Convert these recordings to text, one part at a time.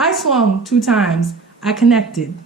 I swung 2 times. I connected.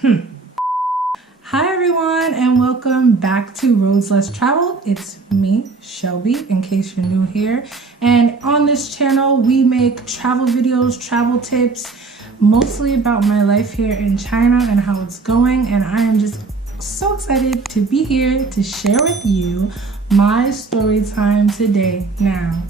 Hi everyone, and welcome back to Roads Less Traveled. It's me, Shelby, in case you're new here. And on this channel, we make travel videos, travel tips, mostly about my life here in China and how it's going. And I am just so excited to be here to share with you my story time today. Now,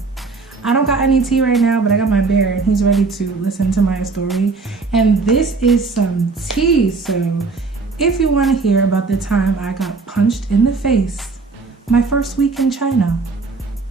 I don't got any tea right now, but I got my bear and he's ready to listen to my story. And this is some tea, so if you want to hear about the time I got punched in the face, my first week in China,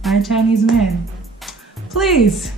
by a Chinese man, please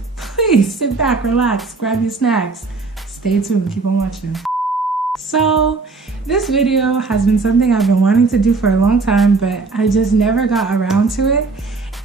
sit back, relax, grab your snacks, stay tuned, keep on watching. So this video has been something I've been wanting to do for a long time, but I just never got around to it.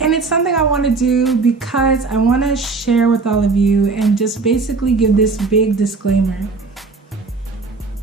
And it's something I want to do because I want to share with all of you and just basically give this big disclaimer.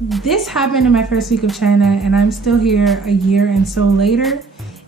This happened in my first week of China and I'm still here a year and so later.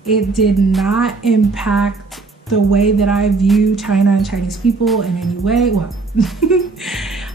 It did not impact the way that I view China and Chinese people in any way. Well,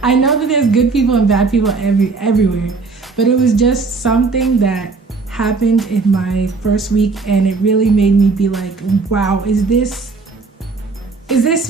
I know that there's good people and bad people everywhere, but it was just something that happened in my first week and it really made me be like, wow, is this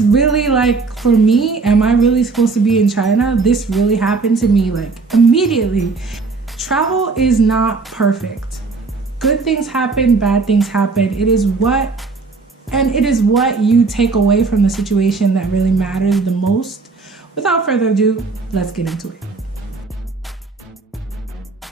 really like for me? Am I really supposed to be in China? This really happened to me like immediately. Travel is not perfect. Good things happen, bad things happen. It is what you take away from the situation that really matters the most. Without further ado, let's get into it.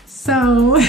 So,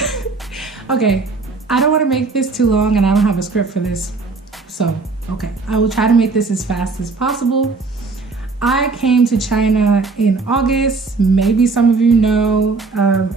okay, I don't want to make this too long and I don't have a script for this. So, okay, I will try to make this as fast as possible. I came to China in August. Maybe some of you know,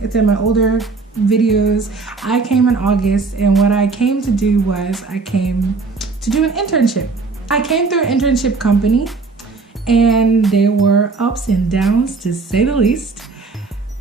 it's in my older videos. I came in August and what I came to do was I came to do an internship. I came through an internship company and there were ups and downs to say the least.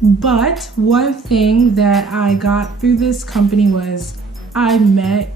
But one thing that I got through this company was I met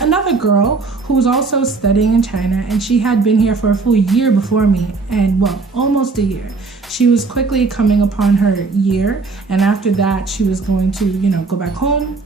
another girl who was also studying in China and she had been here for a full year before me, and well, almost a year. She was quickly coming upon her year and after that she was going to, go back home.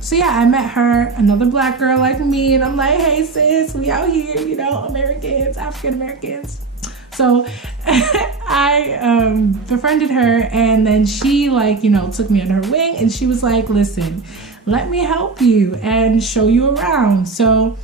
So yeah, I met her, another black girl like me, and I'm like, hey sis, we out here, Americans, African Americans. So I befriended her and then she took me under her wing and she was like, listen, let me help you and show you around. So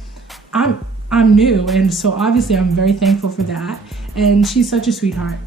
I'm new and so obviously I'm very thankful for that. And she's such a sweetheart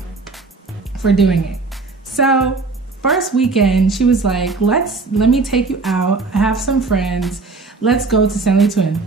for doing it. So first weekend, she was like, let me take you out. I have some friends. Let's go to Sanlitun.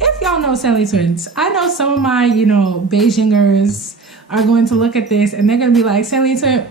If y'all know Sanlitun, I know some of my, Beijingers are going to look at this and they're going to be like, Sanlitun,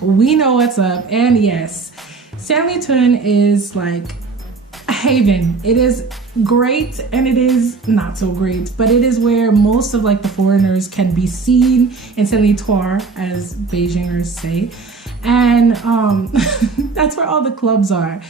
we know what's up. And yes, Sanlitun is like a haven. It is great and it is not so great, but it is where most of the foreigners can be seen in Sanlitun, as Beijingers say. And that's where all the clubs are.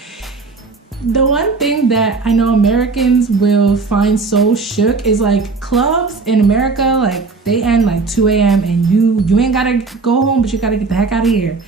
The one thing that I know Americans will find so shook is clubs in America, they end 2 a.m. and you ain't gotta go home, but you gotta get the heck out of here.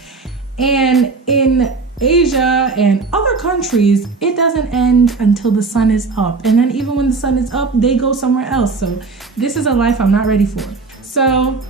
And in Asia and other countries, it doesn't end until the sun is up. And then even when the sun is up, they go somewhere else. So this is a life I'm not ready for. So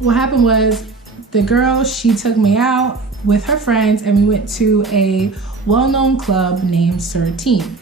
what happened was the girl, she took me out with her friends and we went to a well-known club named 13.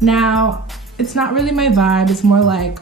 Now, it's not really my vibe. It's more like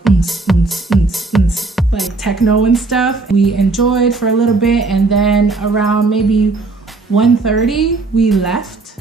techno and stuff. We enjoyed for a little bit and then around maybe 1:30 we left.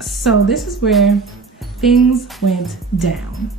So this is where things went down.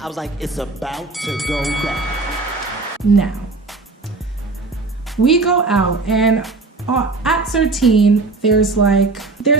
I was like, it's about to go down. Now, we go out and at 13, there's a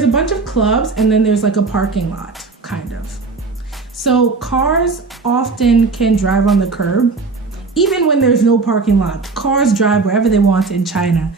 bunch of clubs and then there's a parking lot, kind of. So cars often can drive on the curb. Even when there's no parking lot, cars drive wherever they want in China.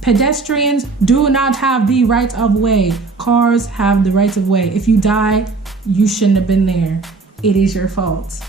Pedestrians do not have the right of way. Cars have the right of way. If you die, you shouldn't have been there. It is your fault.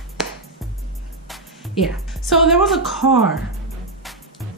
Yeah. So there was a car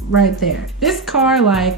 right there. This car like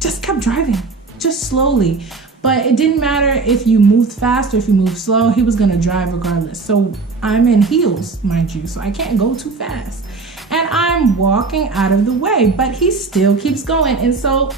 just kept driving, just slowly. But it didn't matter if you moved fast or if you moved slow, he was gonna drive regardless. So I'm in heels, mind you, so I can't go too fast. And I'm walking out of the way, but he still keeps going. And so,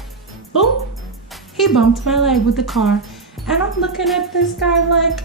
boom, he bumped my leg with the car. And I'm looking at this guy like,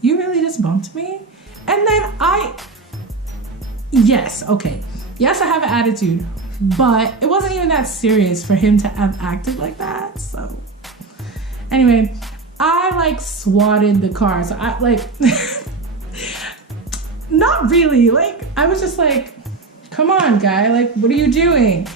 you really just bumped me? And then yes, okay. Yes, I have an attitude, but it wasn't even that serious for him to have acted like that. So anyway, I like swatted the car. So I like, not really, like, I was just like, come on guy, like, what are you doing?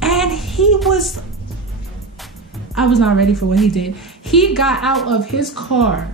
And I was not ready for what he did. He got out of his car.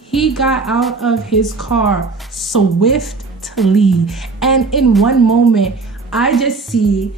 He got out of his car swiftly. And in one moment, I just see,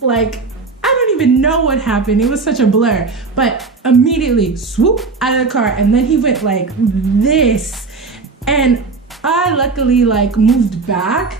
like, I don't even know what happened. It was such a blur. But immediately, swoop, out of the car. And then he went like this. And I luckily, like, moved back.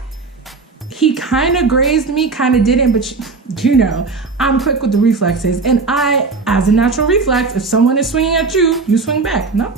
He kind of grazed me, kind of didn't, but you know, I'm quick with the reflexes. And I, as a natural reflex, if someone is swinging at you, you swing back. No,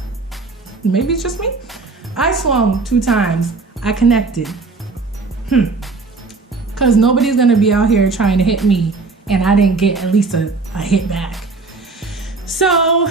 maybe it's just me. I swung 2 times. I connected. Because nobody's gonna be out here trying to hit me and I didn't get at least a hit back. So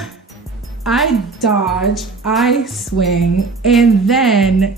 I dodge, I swing, and then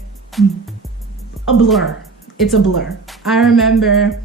a blur. It's a blur. I remember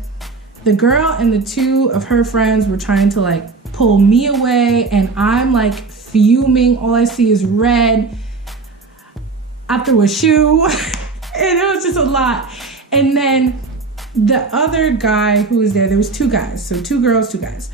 the girl and the 2 of her friends were trying to like pull me away, and I'm like fuming. All I see is red. I threw a shoe and it was just a lot. And then the other guy who was there was 2 guys. So 2 girls, 2 guys.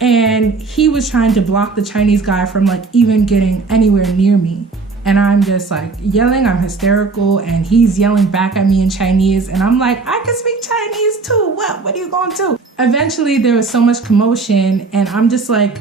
And he was trying to block the Chinese guy from like even getting anywhere near me. And I'm just like yelling, I'm hysterical, and he's yelling back at me in Chinese. And I'm like, I can speak Chinese too. What are you going to? Eventually there was so much commotion and I'm just like,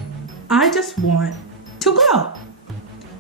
I just want to go.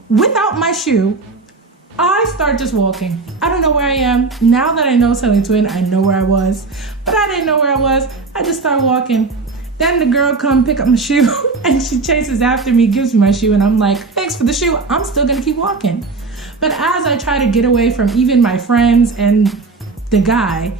Without my shoe, I start just walking. I don't know where I am. Now that I know Selling Twin, I know where I was. But I didn't know where I was. I just start walking. Then the girl come pick up my shoe and she chases after me, gives me my shoe, and I'm like, thanks for the shoe. I'm still gonna keep walking. But as I try to get away from even my friends and the guy,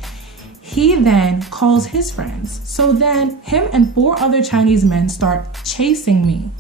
he then calls his friends. So then him and 4 other Chinese men start chasing me.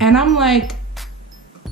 And I'm like,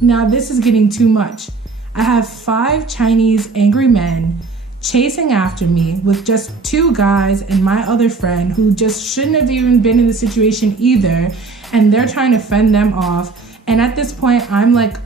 now this is getting too much. I have 5 Chinese angry men chasing after me with just 2 guys and my other friend who just shouldn't have even been in the situation either. And they're trying to fend them off. And at this point, I'm like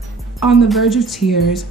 on the verge of tears.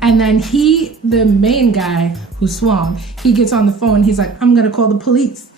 And then the main guy who swung, he gets on the phone. He's like, I'm gonna call the police.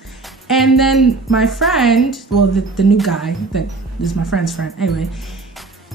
And then my friend, well, the new guy, that is my friend's friend anyway,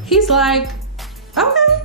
he's like, okay,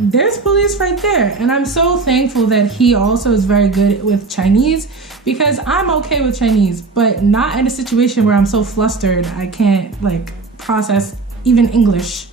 there's police right there. And I'm so thankful that he also is very good with Chinese, because I'm okay with Chinese, but not in a situation where I'm so flustered I can't like process even English.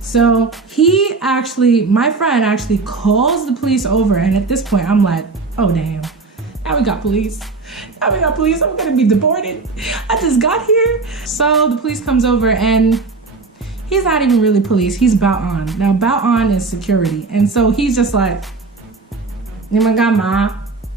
So my friend actually calls the police over, and at this point I'm like, oh damn, now we got police. Now we got police, I'm gonna be deported. I just got here. So the police comes over, and he's not even really police, he's Bao'an. Now Bao'an is security. And so he's just like,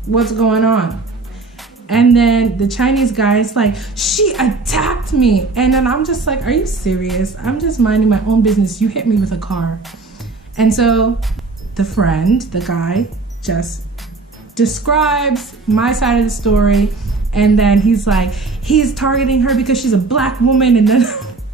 what's going on? And then the Chinese guy is like, she attacked me. And then I'm just like, are you serious? I'm just minding my own business. You hit me with a car. And so the guy just describes my side of the story. And then he's like, he's targeting her because she's a black woman. And then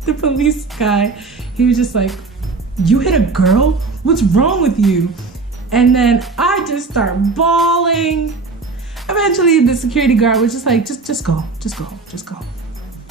the police guy, he was just like, you hit a girl? What's wrong with you? And then I just start bawling. Eventually the security guard was just like, just go.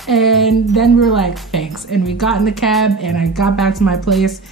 And then we were like, thanks. And we got in the cab and I got back to my place.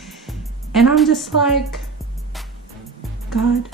And I'm just like, God,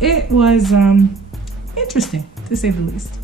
it was interesting to say the least.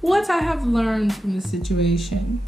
What I have learned from the situation: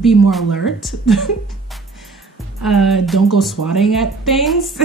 be more alert. don't go swatting at things.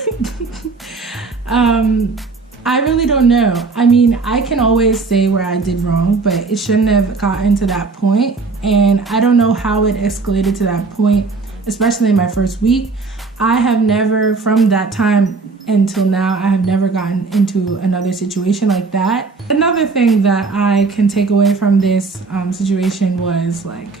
I really don't know. I mean, I can always say where I did wrong, but it shouldn't have gotten to that point. And I don't know how it escalated to that point, especially in my first week. I have never, from that time until now, I have never gotten into another situation like that. Another thing that I can take away from this situation was like,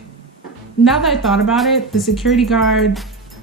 now that I thought about it, the security guard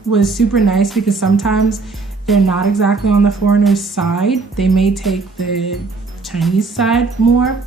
was super nice because sometimes they're not exactly on the foreigner's side. They may take the Chinese side more.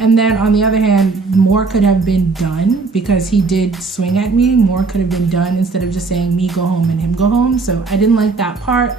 And then on the other hand, more could have been done because he did swing at me. More could have been done instead of just saying me go home and him go home. So I didn't like that part,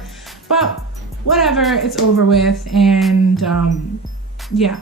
but whatever, it's over with. And yeah.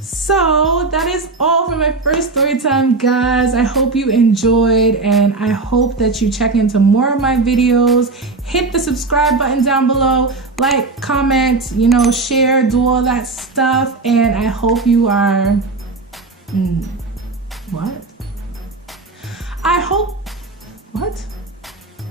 So that is all for my first story time, guys. I hope you enjoyed, and I hope that you check into more of my videos. Hit the subscribe button down below, like, comment, you know, share, do all that stuff. And I hope you are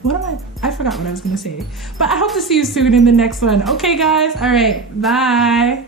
what am I forgot what I was gonna say, but I hope to see you soon in the next one. Okay guys, all right, bye.